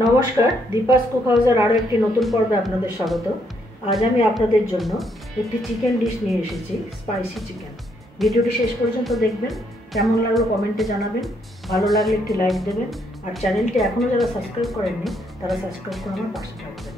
নমস্কার, দীপাস কুক হাউসের আরও একটি নতুন পর্বে আপনাদের স্বাগত। আজ আমি আপনাদের জন্য একটি চিকেন ডিশ নিয়ে এসেছি, স্পাইসি চিকেন। ভিডিওটি শেষ পর্যন্ত দেখবেন, কেমন লাগলো কমেন্টে জানাবেন, ভালো লাগলে একটি লাইক দেবেন, আর চ্যানেলটি এখনও যারা সাবস্ক্রাইব করেননি তারা সাবস্ক্রাইব করে আমার পাশে থাকবেন।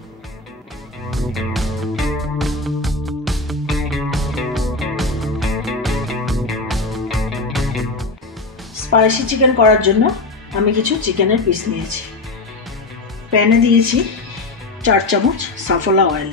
স্পাইসি চিকেন করার জন্য আমি কিছু চিকেনের পিস নিয়েছি। প্যানে দিয়েছি 4 চামচ সাফোলা অয়েল।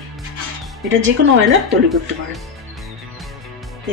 এটা যে কোনো অয়েলে তৈরি করতে পারেন।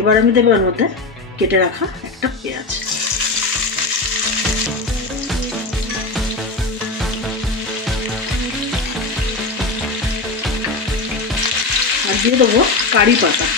এবার আমি দেবো এর মধ্যে কেটে রাখা একটা পেঁয়াজ। আর দিয়ে দেবো কারি পাতা।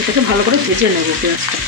এটাকে ভালো করে ভেজে নেব পেঁয়াজটা।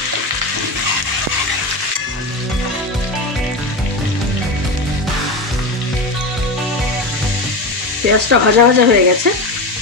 পেঁয়াজটা ভাজা ভাজা হয়ে গেছে,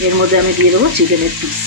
এর মধ্যে আমি দিয়ে দেবো চিকেনের পিস।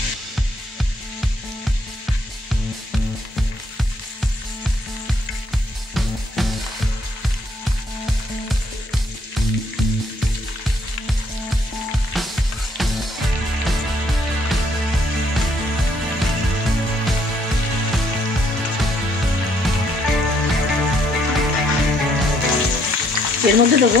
এর মধ্যে দেবো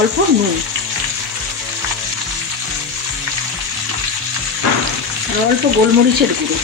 অল্প নুন আর অল্প গোলমরিচের গুঁড়ো।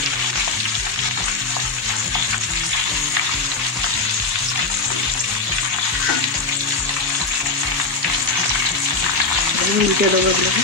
উল্টে দেবো এগুলোকে।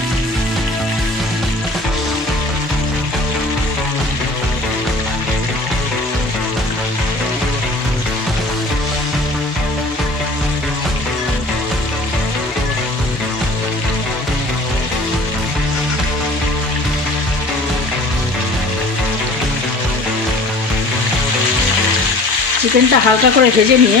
চিকেনটা হালকা করে ভেজে নিয়ে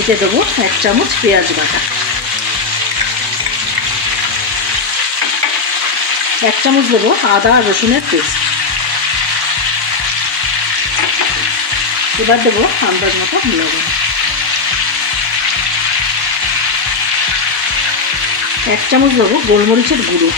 এতে দেবো 1 চামচ পেঁয়াজ বাটা, 1 চামচ দেবো আদা আর রসুনের পেস্ট। এবার দেবো আন্দাজ মতো লবণ, 1 চামচ দেবো গোলমরিচের গুঁড়ো,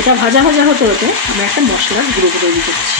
এটা ভাজা ভাজা হতে হতে আমি একটা মশলার গুঁড়ো তৈরি করছি।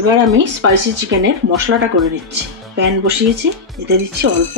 এবার আমি স্পাইসি চিকেনের মশলাটা করে নিচ্ছি। প্যান বসিয়েছি, এতে দিচ্ছি অল্প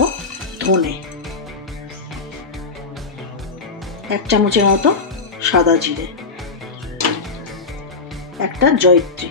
ধনে, 1 চামচের মতো সাদা জিরে, একটা জয়িত্রী,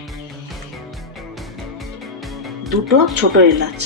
2টো ছোট এলাচ,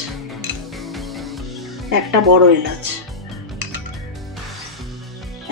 একটা বড় এলাচ,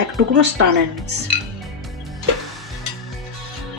1 টুকরো স্টার অ্যানিস,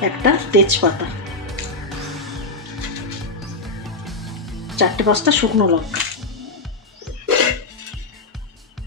একটা তেজপাতা, 4-5টা শুকনো লঙ্কা,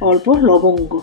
অল্প লবঙ্গ।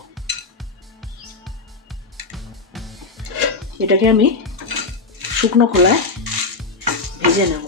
এটাকে আমি শুকনো খোলায় ভেজে নেব।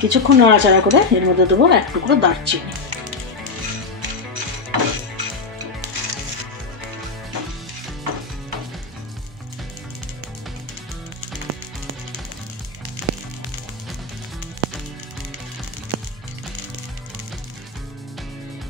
কিছুক্ষণ নাড়াচাড়া করে এর মধ্যে দেবো 1 টুকরো দারচিনি।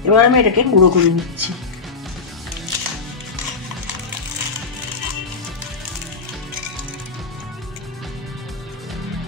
এবার আমি এটাকে গুঁড়ো করে নিচ্ছি।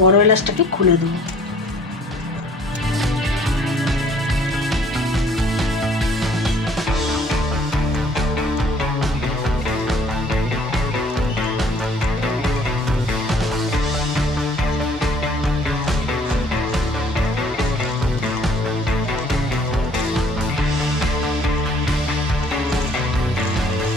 বড় এলাচটাকে খুলে দেবো।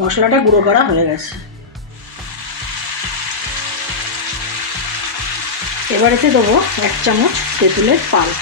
মশলাটা গুঁড়ো করা হয়ে গেছে। এবারেতে দেবো 1 চামচ তেঁতুলের পাল্প,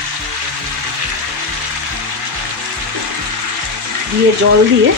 দিয়ে জল দিয়ে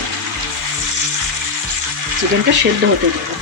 চিকেনটা সেদ্ধ হতে দেবো।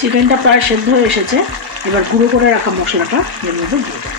চিকেনটা প্রায় সেদ্ধ হয়ে এসেছে। এবার গুঁড়ো করে রাখা মশলাটা এর মধ্যে দিয়ে দেব।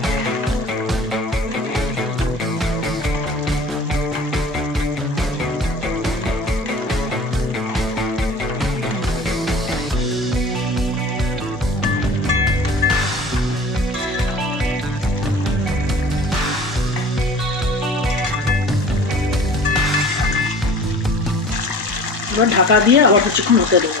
এবার ঢাকা দিয়ে আবার কিছুক্ষণ হতে দেবো।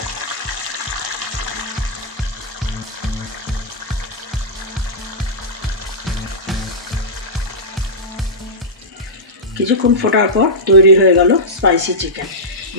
কিছুক্ষণ ফোটার পর তৈরি হয়ে গেল স্পাইসি চিকেন।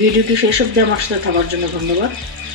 ভিডিওটি শেষ অবধি আমার সাথে থাকার জন্য ধন্যবাদ।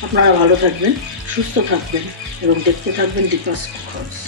আপনারা ভালো থাকবেন, সুস্থ থাকবেন এবং দেখতে থাকবেন দীপাস কুকার্স।